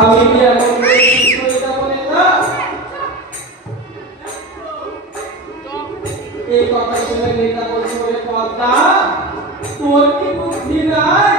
আমি কি এমন করে ঠিক হয়ে যাবো নেতা? এই কথা শুনে নেতা বলছে, ওরে পদ্মা, তোর কি বুদ্ধি নাই?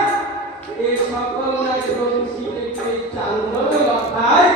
এই সকল একদম শিখে গিয়ে চান্দনে লখায়।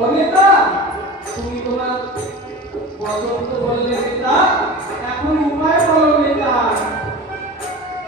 ও নেতা, তুমি তোমার পছন্দ বললে নেতা, এখন উপায় বলো নেতা।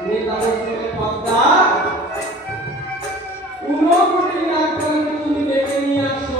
নেতা বলছে, পদ্মা, 15 কোটি টাকা তুমি ডেকে নিয়ে আসো।